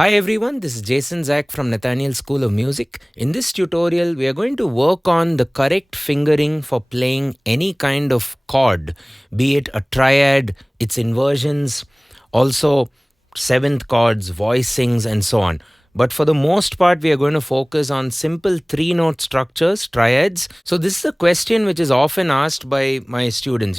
Hi everyone, this is Jason Zach from Nathaniel School of Music. In this tutorial, we are going to work on the correct fingering for playing any kind of chord, be it a triad, its inversions, also seventh chords, voicings, and so on. But for the most part, we are going to focus on simple three-note structures, triads. So this is a question which is often asked by my students.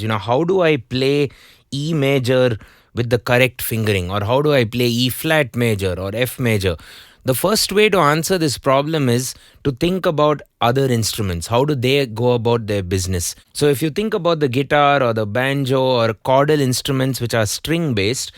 How do I play E major with the correct fingering, or how do I play E flat major or F major? The first way to answer this problem is to think about other instruments. How do they go about their business? So if you think about the guitar or the banjo or chordal instruments which are string based,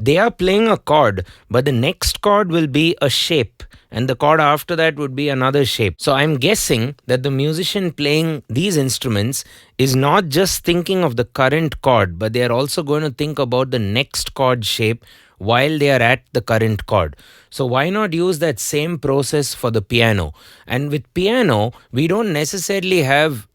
they are playing a chord, but the next chord will be a shape, and the chord after that would be another shape. So I'm guessing that the musician playing these instruments is not just thinking of the current chord, but they are also going to think about the next chord shape while they are at the current chord. So why not use that same process for the piano? And with piano, we don't necessarily have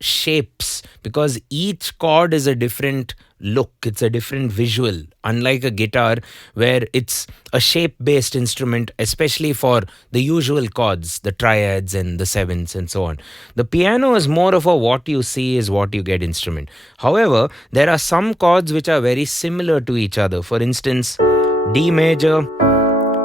shapes because each chord is a different look, it's a different visual, unlike a guitar where it's a shape based instrument, especially for the usual chords, the triads and the sevenths and so on. The piano is more of a what you see is what you get instrument. However, there are some chords which are very similar to each other. For instance, D major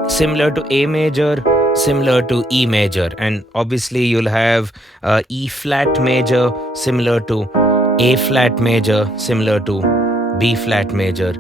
similar to A major, similar to E major, and obviously you'll have E flat major similar to A flat major, similar to B flat major,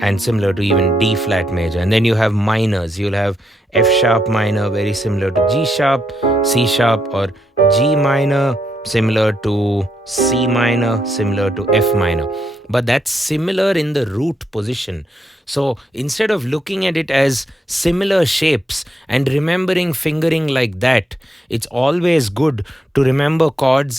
and similar to even D flat major. And then you have minors. You'll have F sharp minor, very similar to G sharp, C sharp, or G minor, similar to C minor, similar to F minor. But that's similar in the root position. So instead of looking at it as similar shapes and remembering fingering like that, it's always good to remember chords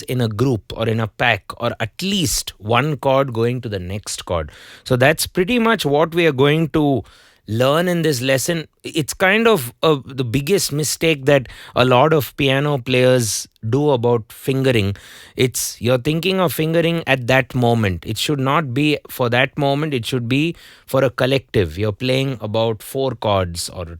in a group or in a pack, or at least one chord going to the next chord. So that's pretty much what we are going to learn in this lesson. It's kind of the biggest mistake that a lot of piano players do about fingering. It's you're thinking of fingering at that moment. It should not be for that moment. It should be for a collective. You're playing about 4 chords or a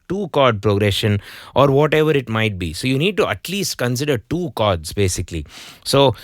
2 chord progression or whatever it might be. So you need to at least consider 2 chords basically. So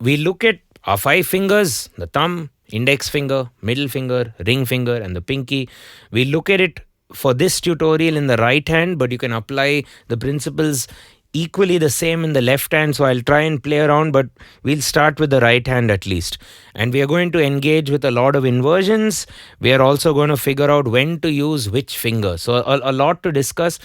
we look at our 5 fingers, the thumb, index finger, middle finger, ring finger, and the pinky. We look at it for this tutorial in the right hand, but you can apply the principles equally the same in the left hand. So I'll try and play around, but we'll start with the right hand at least. And we are going to engage with a lot of inversions. We are also going to figure out when to use which finger. So a lot to discuss.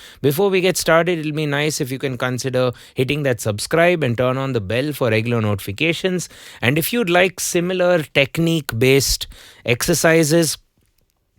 Before we get started, it'll be nice if you can consider hitting that subscribe and turn on the bell for regular notifications. And if you'd like similar technique based exercises,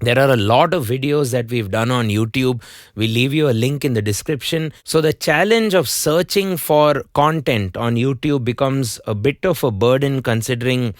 there are a lot of videos that we've done on YouTube. We'll leave you a link in the description. So the challenge of searching for content on YouTube becomes a bit of a burden considering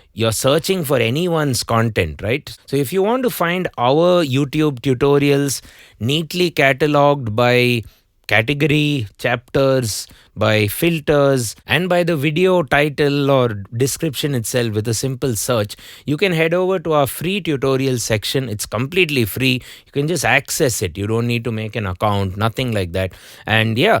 you're searching for anyone's content, right? So if you want to find our YouTube tutorials neatly cataloged by category, chapters, by filters, and by the video title or description itself with a simple search, you can head over to our free tutorial section. It's completely free. You can just access it. You don't need to make an account, nothing like that. And yeah,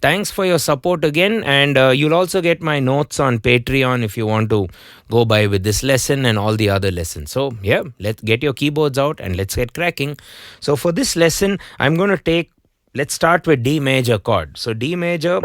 thanks for your support again. And you'll also get my notes on Patreon if you want to go by with this lesson and all the other lessons. So yeah, let's get your keyboards out and let's get cracking. So for this lesson, I'm going to let's start with D major chord. So D major,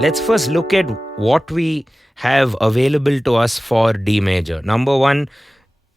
let's first look at what we have available to us for D major. Number 1,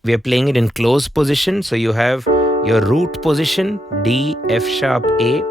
we are playing it in closed position. So you have your root position, D, F sharp, A.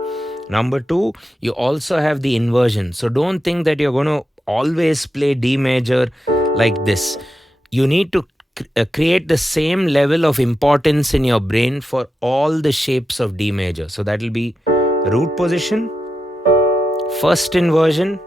Number 2, you also have the inversion. So don't think that you're going to always play D major like this. You need to create the same level of importance in your brain for all the shapes of D major. So that will be root position, first inversion,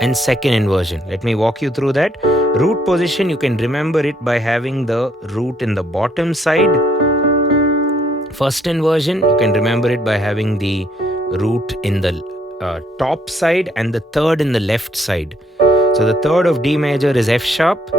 and second inversion. Let me walk you through that. Root position, you can remember it by having the root in the bottom side. First inversion, you can remember it by having the root in the top side and the third in the left side. So the third of D major is F sharp,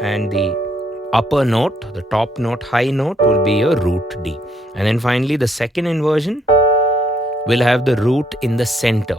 and the upper note, the top note, high note will be your root D. And then finally the second inversion will have the root in the center.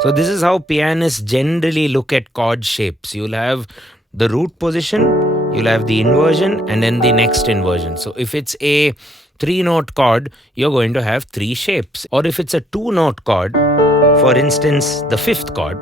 So this is how pianists generally look at chord shapes. You'll have the root position, you'll have the inversion, and then the next inversion. So if it's a 3-note chord, you're going to have 3 shapes. Or if it's a 2-note chord, for instance, the 5th chord,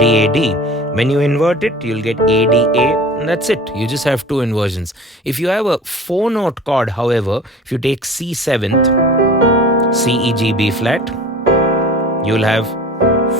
D-A-D, when you invert it, you'll get A-D-A, and that's it. You just have 2 inversions. If you have a 4-note chord, however, if you take C7th, C-E-G-B flat, you'll have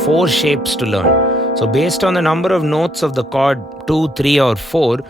4 shapes to learn. So based on the number of notes of the chord 2, 3 or 4,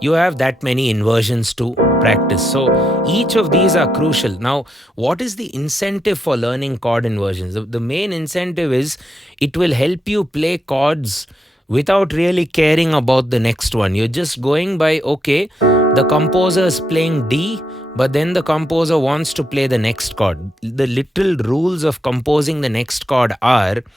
you have that many inversions to practice. So each of these are crucial. Now, what is the incentive for learning chord inversions? The main incentive is it will help you play chords without really caring about the next one. You're just going by, okay, the composer is playing D, but then the composer wants to play the next chord. The little rules of composing the next chord are,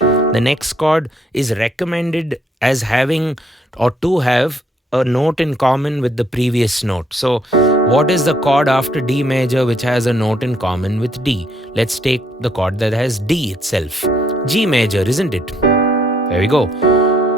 the next chord is recommended as having or to have a note in common with the previous note. So what is the chord after D major which has a note in common with D? Let's take the chord that has D itself. G major, isn't it? There we go.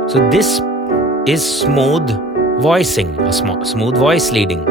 So this is smooth voicing, a smooth voice leading.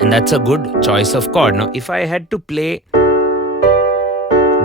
And that's a good choice of chord. Now, if I had to play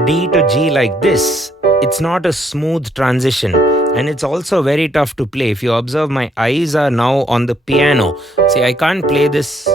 D to G like this, it's not a smooth transition. And it's also very tough to play. If you observe, my eyes are now on the piano. See, I can't play this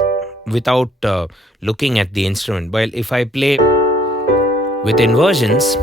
without looking at the instrument. While if I play with inversions,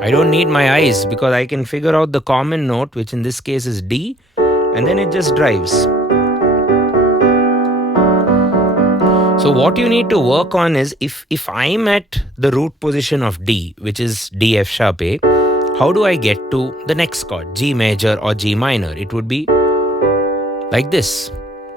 I don't need my eyes because I can figure out the common note, which in this case is D, and then it just drives. So what you need to work on is, if I'm at the root position of D, which is D, F sharp, A, how do I get to the next chord, G major or G minor? It would be like this.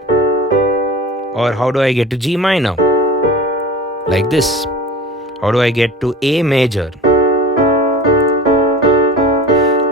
Or how do I get to G minor? Like this. How do I get to A major?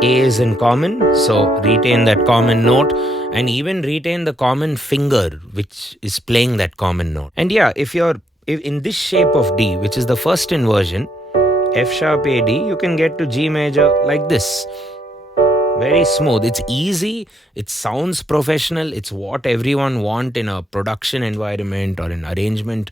A is in common, so retain that common note and even retain the common finger which is playing that common note. And yeah, if in this shape of D, which is the first inversion, F sharp A D, you can get to G major like this. Very smooth. It's easy. It sounds professional. It's what everyone wants in a production environment or an arrangement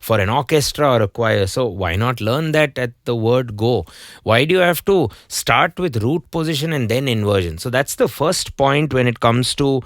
for an orchestra or a choir. So why not learn that at the word go? Why do you have to start with root position and then inversion? So that's the first point when it comes to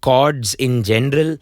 chords in general.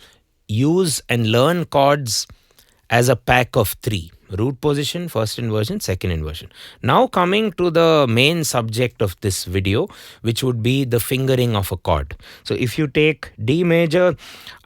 Use and learn chords as a pack of 3. Root position, first inversion, second inversion. Now coming to the main subject of this video, which would be the fingering of a chord. So if you take D major,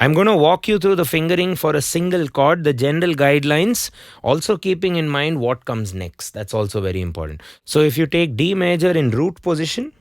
I'm going to walk you through the fingering for a single chord, the general guidelines, also keeping in mind what comes next. That's also very important. So if you take D major in root position,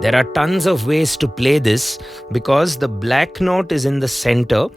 there are tons of ways to play this because the black note is in the center.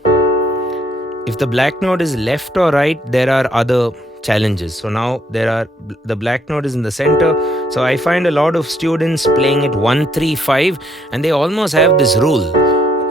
If the black note is left or right, there are other challenges. So now the black note is in the center. So I find a lot of students playing it 1, 3, 5, and they almost have this rule.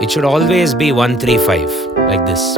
It should always be 1, 3, 5, like this.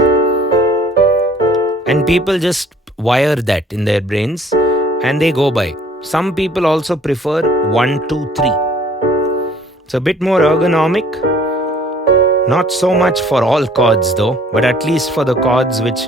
And people just wire that in their brains and they go by. Some people also prefer 1, 2, 3. It's a bit more ergonomic. Not so much for all chords though, but at least for the chords which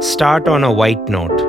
start on a white note,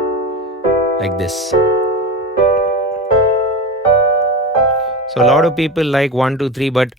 like this. So a lot of people like 1, 2, 3, but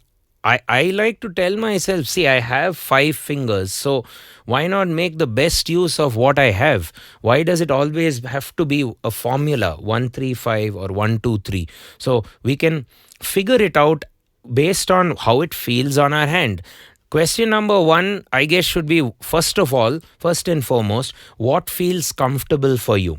I like to tell myself, see, I have 5 fingers, so why not make the best use of what I have? Why does it always have to be a formula, 1, 3, 5 or 1, 2, 3? So we can figure it out based on how it feels on our hand. Question number 1, I guess, should be first and foremost, what feels comfortable for you?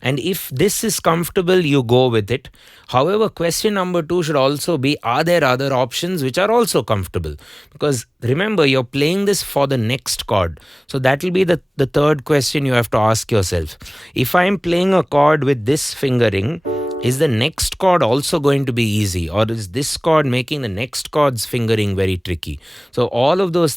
And if this is comfortable, you go with it. However, question number 2 should also be, are there other options which are also comfortable? Because remember, you're playing this for the next chord. So that will be the third question you have to ask yourself. If I'm playing a chord with this fingering, is the next chord also going to be easy, or is this chord making the next chord's fingering very tricky? So all of those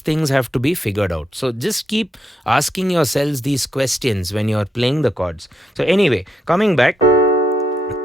things have to be figured out. So just keep asking yourselves these questions when you're playing the chords. So anyway, coming back,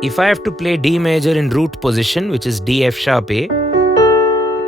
if I have to play D major in root position, which is D F sharp A,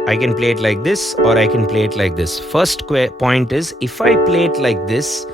I can play it like this or I can play it like this. First point is, if I play it like this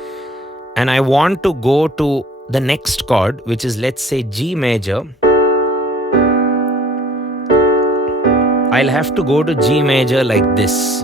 and I want to go to the next chord, which is, let's say, G major, I'll have to go to G major like this.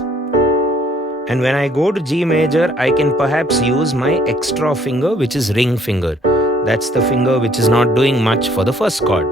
And when I go to G major, I can perhaps use my extra finger, which is ring finger. That's the finger which is not doing much for the first chord.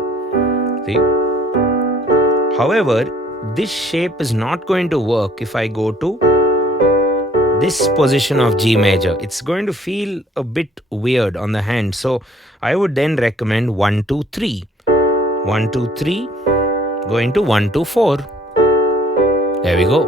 See? However, this shape is not going to work if I go to this position of G major. It's going to feel a bit weird on the hand. So I would then recommend 1, 2, 3. 1, 2, 3, going to 1, 2, 4. There we go.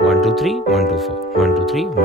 1, 2, 3, 1, 2, 4. 1, 2, 3, 1, 2,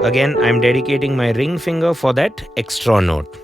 4. Again, I'm dedicating my ring finger for that extra note.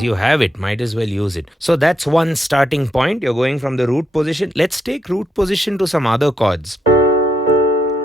You have it, might as well use it. So that's one starting point. You're going from the root position. Let's take root position to some other chords.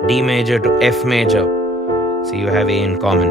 D major to F major. So you have A in common.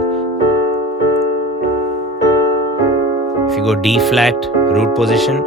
If you go D flat, root position.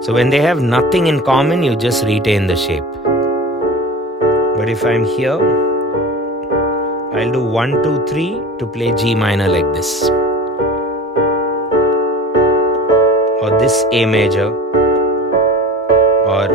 So when they have nothing in common, you just retain the shape. But if I'm here, I'll do 1, 2, 3 to play G minor like this. Or this A major, or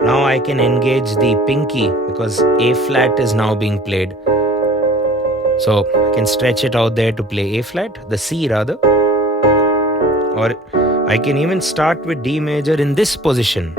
now I can engage the pinky because A flat is now being played. So I can stretch it out there to play A flat, the C rather. Or I can even start with D major in this position.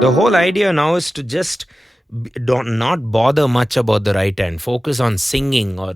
The whole idea now is to just not bother much about the right hand. Focus on singing or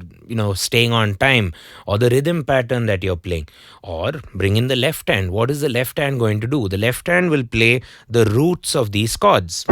staying on time or the rhythm pattern that you're playing. Or bring in the left hand. What is the left hand going to do? The left hand will play the roots of these chords.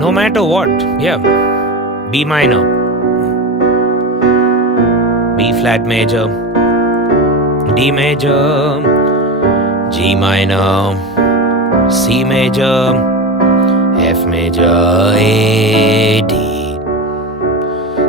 No matter what. Yeah. B minor, B flat major, D major, G minor, C major, F major, A, D.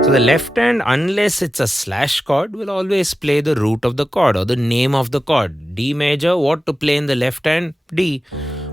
So the left hand, unless it's a slash chord, will always play the root of the chord or the name of the chord. D major, what to play in the left hand? D.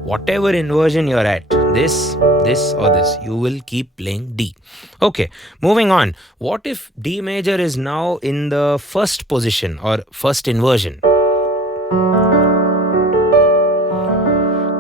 Whatever inversion you're at, this or this, you will keep playing D. Okay, moving on. What if D major is now in the first position or first inversion?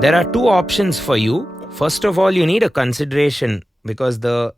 There are two options for you. First of all, you need a consideration because the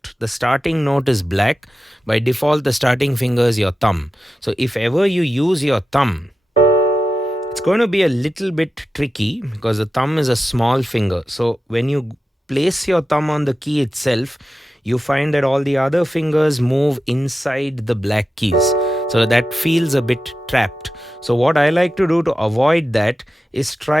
starting note is black. By default, the starting finger is your thumb. So if ever you use your thumb, it's going to be a little bit tricky because the thumb is a small finger. So when you place your thumb on the key itself, you find that all the other fingers move inside the black keys. So that feels a bit trapped. So what I like to do to avoid that is try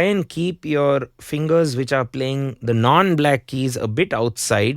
and keep your fingers which are playing the non-black keys a bit outside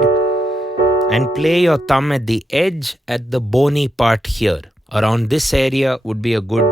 and play your thumb at the edge at the bony part here. Around this area would be a good,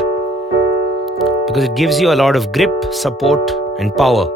because it gives you a lot of grip, support and power.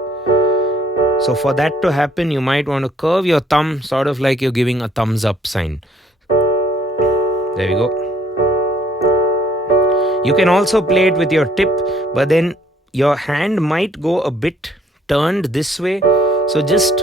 So for that to happen, you might want to curve your thumb sort of like you're giving a thumbs up sign. There we go. You can also play it with your tip, but then your hand might go a bit turned this way. So just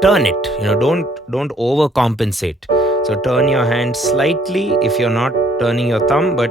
turn it, don't overcompensate. So turn your hand slightly if you're not turning your thumb, but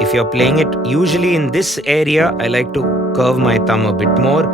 if you're playing it usually in this area, I like to curve my thumb a bit more.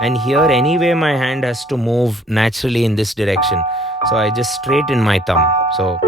And here anyway my hand has to move naturally in this direction. So I just straighten my thumb. So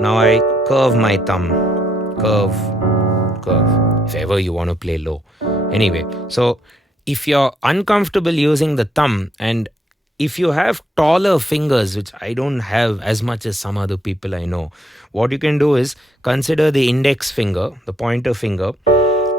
now I curve my thumb. Curve. If ever you want to play low. Anyway, so if you're uncomfortable using the thumb, and if you have taller fingers, which I don't have as much as some other people I know, what you can do is consider the index finger, the pointer finger,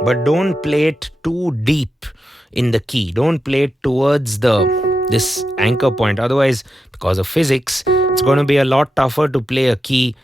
but don't play it too deep in the key. Don't play it towards this anchor point. Otherwise, because of physics, it's going to be a lot tougher to play a key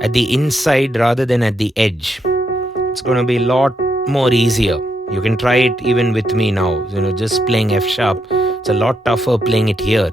at the inside rather than at the edge. It's going to be a lot more easier. You can try it even with me now. Just playing F sharp. It's a lot tougher playing it here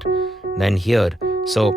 than here. So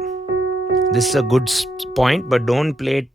this is a good point, but don't play it.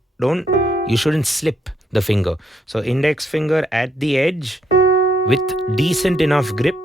You shouldn't slip the finger. So index finger at the edge with decent enough grip.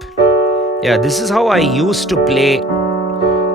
Yeah, this is how I used to play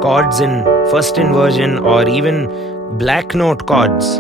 chords in first inversion or even black note chords,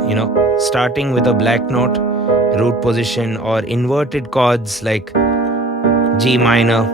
starting with a black note root position, or inverted chords like G minor,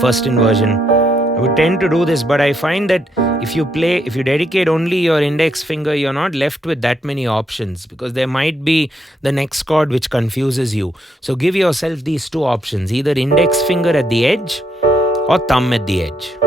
first inversion. I would tend to do this, but I find that if you dedicate only your index finger, you're not left with that many options, because there might be the next chord which confuses you. So give yourself these two options, either index finger at the edge or thumb at the edge.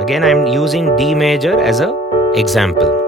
Again, I'm using D major as an example.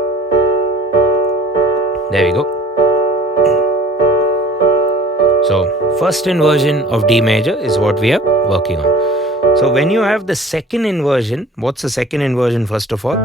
There we go. So first inversion of D major is what we are working on. So when you have the second inversion, what's the second inversion first of all?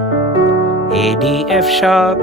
A, D, F sharp.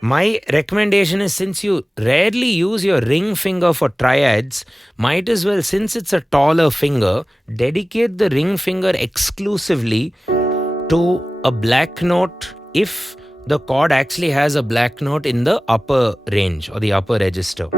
My recommendation is, since you rarely use your ring finger for triads, might as well, since it's a taller finger, dedicate the ring finger exclusively to a black note if the chord actually has a black note in the upper range or the upper register.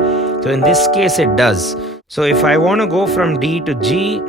So in this case it does. So if I want to go from D to G,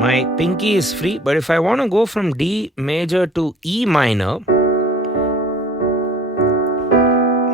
my pinky is free. But if I want to go from D major to E minor,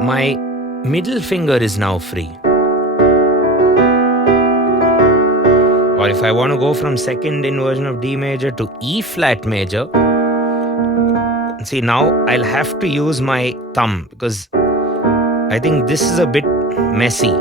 my middle finger is now free. Or if I want to go from second inversion of D major to E flat major, see, now I'll have to use my thumb, because I think this is a bit messy,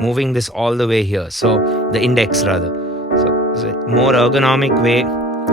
moving this all the way here. So the index rather. So a more ergonomic way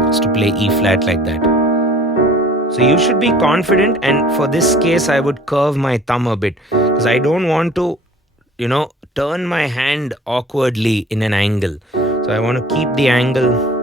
is to play E flat like that. So you should be confident, and for this case I would curve my thumb a bit, because I don't want to, turn my hand awkwardly in an angle. So I want to keep the angle.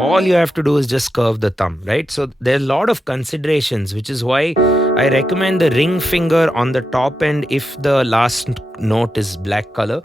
All you have to do is just curve the thumb, right? So there are a lot of considerations, which is why I recommend the ring finger on the top end if the last note is black color,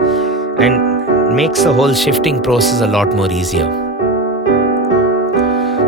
and makes the whole shifting process a lot more easier.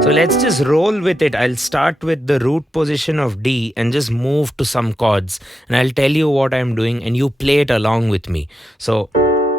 So let's just roll with it. I'll start with the root position of D and just move to some chords, and I'll tell you what I'm doing and you play it along with me. So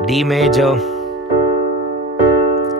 D major,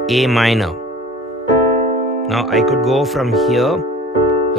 A minor. Now I could go from here,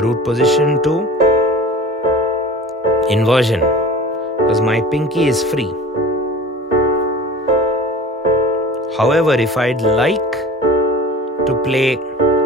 root position, to inversion, because my pinky is free. However, if I'd like to play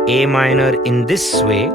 A minor in this way,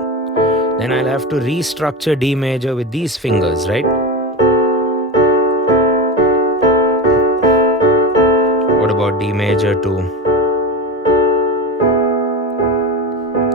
then I'll have to restructure D major with these fingers, right? What about D major to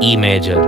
E major?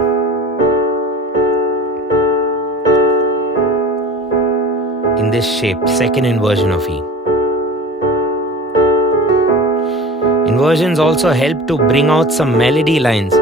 In this shape, second inversion of E. Inversions also help to bring out some melody lines.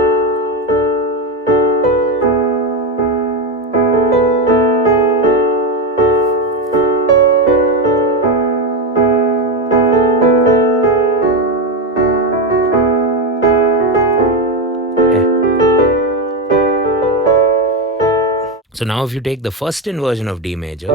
So now if you take the first inversion of D major,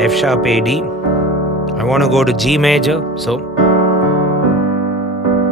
F sharp A D, I want to go to G major, so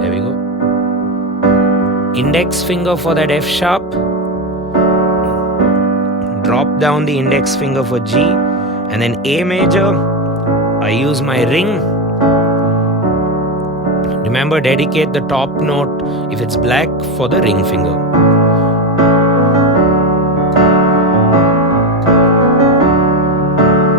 there we go. Index finger for that F sharp, drop down the index finger for G, and then A major, I use my ring. Remember, dedicate the top note if it's black for the ring finger.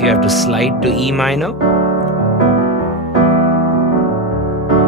You have to slide to E minor.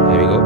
There we go.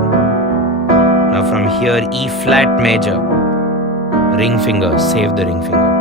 Now from here, E flat major. ring finger, save the ring finger.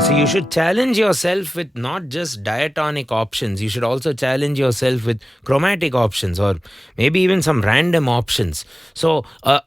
So you should challenge yourself with not just diatonic options. You should also challenge yourself with chromatic options or maybe even some random options. So a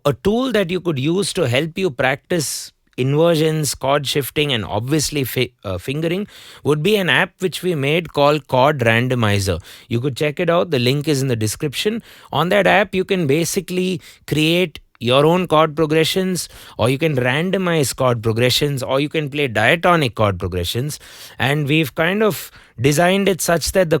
tool that you could use to help you practice inversions, chord shifting, and obviously fingering would be an app which we made called Chord Randomizer. You could check it out. The link is in the description. On that app, you can basically create your own chord progressions, or you can randomize chord progressions, or you can play diatonic chord progressions. And we've kind of designed it such that the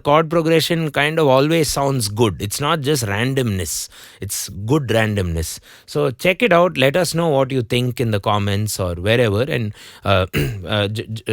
chord progression kind of always sounds good. It's not just randomness, it's good randomness. So check it out. Let us know what you think in the comments or wherever, and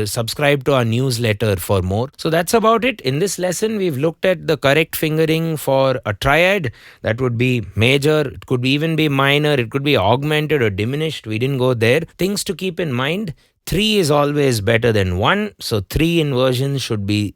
subscribe to our newsletter for more. So that's about it. In this lesson, we've looked at the correct fingering for a triad. That would be major, it could even be minor, it could be augmented or diminished. We didn't go there. Things to keep in mind: 3 is always better than 1. So 3 inversions should be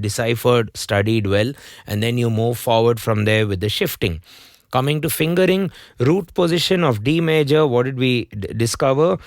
deciphered, studied well, and then you move forward from there with the shifting. Coming to fingering, root position of D major, what did we discover?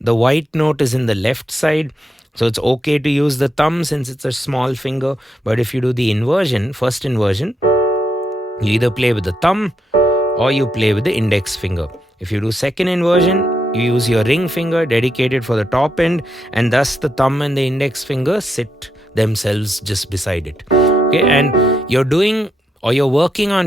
The white note is in the left side. So it's okay to use the thumb since it's a small finger. But if you do the inversion, first inversion, you either play with the thumb or you play with the index finger. If you do second inversion, you use your ring finger dedicated for the top end, and thus the thumb and the index finger sit themselves just beside it. Okay, and you're doing or you're working on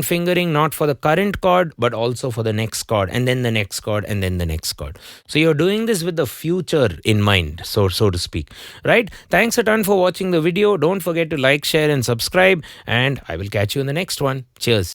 fingering not for the current chord but also for the next chord, and then the next chord, and then the next chord. So you're doing this with the future in mind, so to speak. Right? Thanks a ton for watching the video. Don't forget to like, share, and subscribe, and I will catch you in the next one. Cheers.